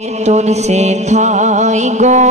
তোর সে থাই গো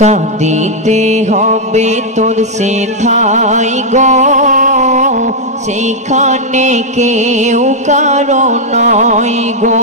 কাঁদিতে হবে তোর সে থাই গো সেখানে কেউ কারো নয় গো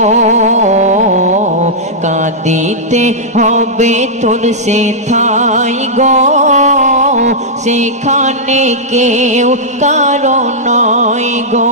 কাঁদিতে হবে তোর সে থাই গো সেখানে কেউ কারো নয় গো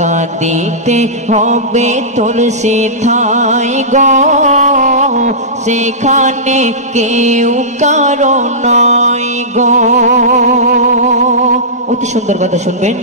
কাঁদিতে হবে তোর সে থাই গো সেখানে কেউ কারো নয় গো। অতি সুন্দর কথা শুনবেন।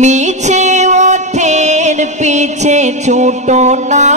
মিছে ওঠের পিছে ছুটো না,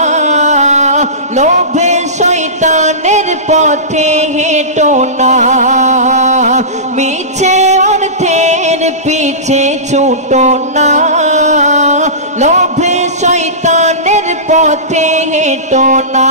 লোভে শয়তানের পথে হেঁটো না। মিছে অর্থের পিছে ছুটো না, লোভে শয়তানের পথে হেঁটো না।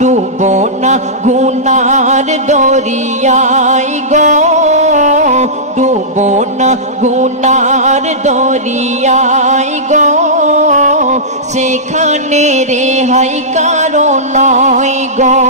ডুবো না গুনার দরিয়ায় গো, ডুবো না গুনার দরিয়ায় গো সেখানে রেহাই কারো নয় গো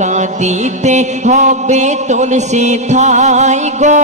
কাঁদিতে হবে তোর সে থাই গো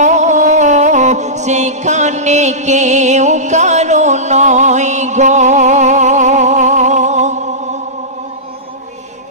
সেখানে কেউ কারো নয় গো।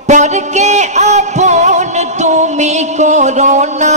পরকে আপন তুমি করো না,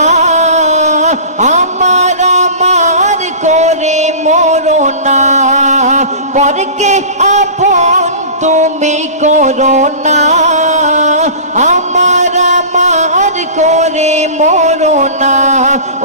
আমার আমার করে মরো না। পরকে আপন তুমি করো না, আমার আমার করে মরো না।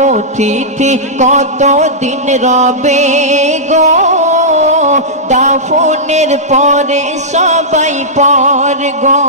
অতিথি কতদিন রবে গো, দাফনের পরে সবাই পর গো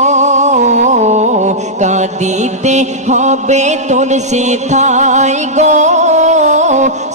কাঁদিতে হবে তোর সে থাই গো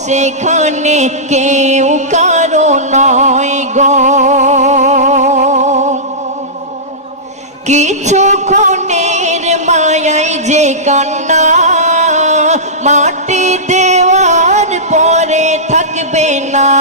সেখানে কেউ কারো নয় গো। কিছুক্ষণের মায়াই যে কান্না মাটি দেওয়ার পরে থাকবে না।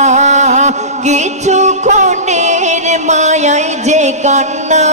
কিছুক্ষণের মায়াই যে কান্না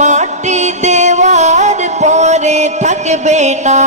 মাটি দেওয়ার পরে থাকবে না।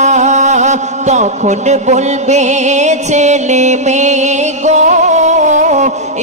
তখন বলবে ছেলে মেয়ে গো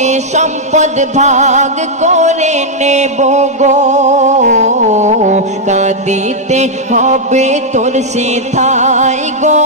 এ সম্পদ ভাগ করে নেব গো কাঁদিতে হবে তোর সে থাই গো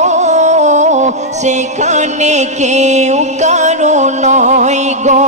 সেখানে কেউ কারো নয় গো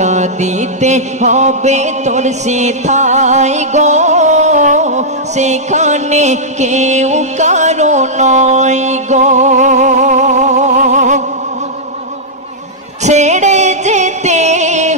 কাঁদিতে হবে তোর সে থাই গো সেখানে কেউ কারো নয় গো। ছেড়ে যেতে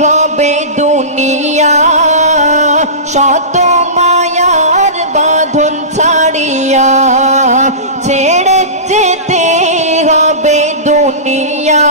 হবে দুনিয়া শত মায়ার বাঁধন ছাড়িয়া। ছেড়ে যেতে হবে দুনিয়া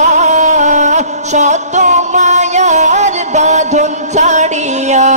শত মায়ার বাঁধন ছাড়িয়া।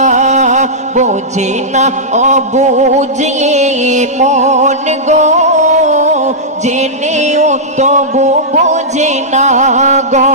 বোঝে না অবুঝিয়ে মন গো জেনেও তবু বোঝে না গো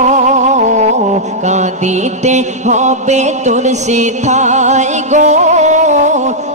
কাঁদিতে হবে তোর সে থাই গো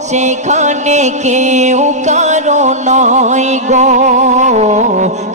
সেখানে কেউ কারো নয় গো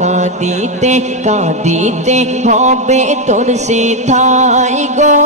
কাঁদিতে কাঁদিতে হবে তোর সে থাই গো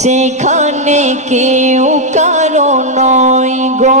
সেখানে কেউ কারো নয় গো।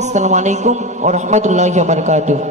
আসসালামু আলাইকুম ওয়া রাহমাতুল্লাহি ওয়া বারাকাতুহু।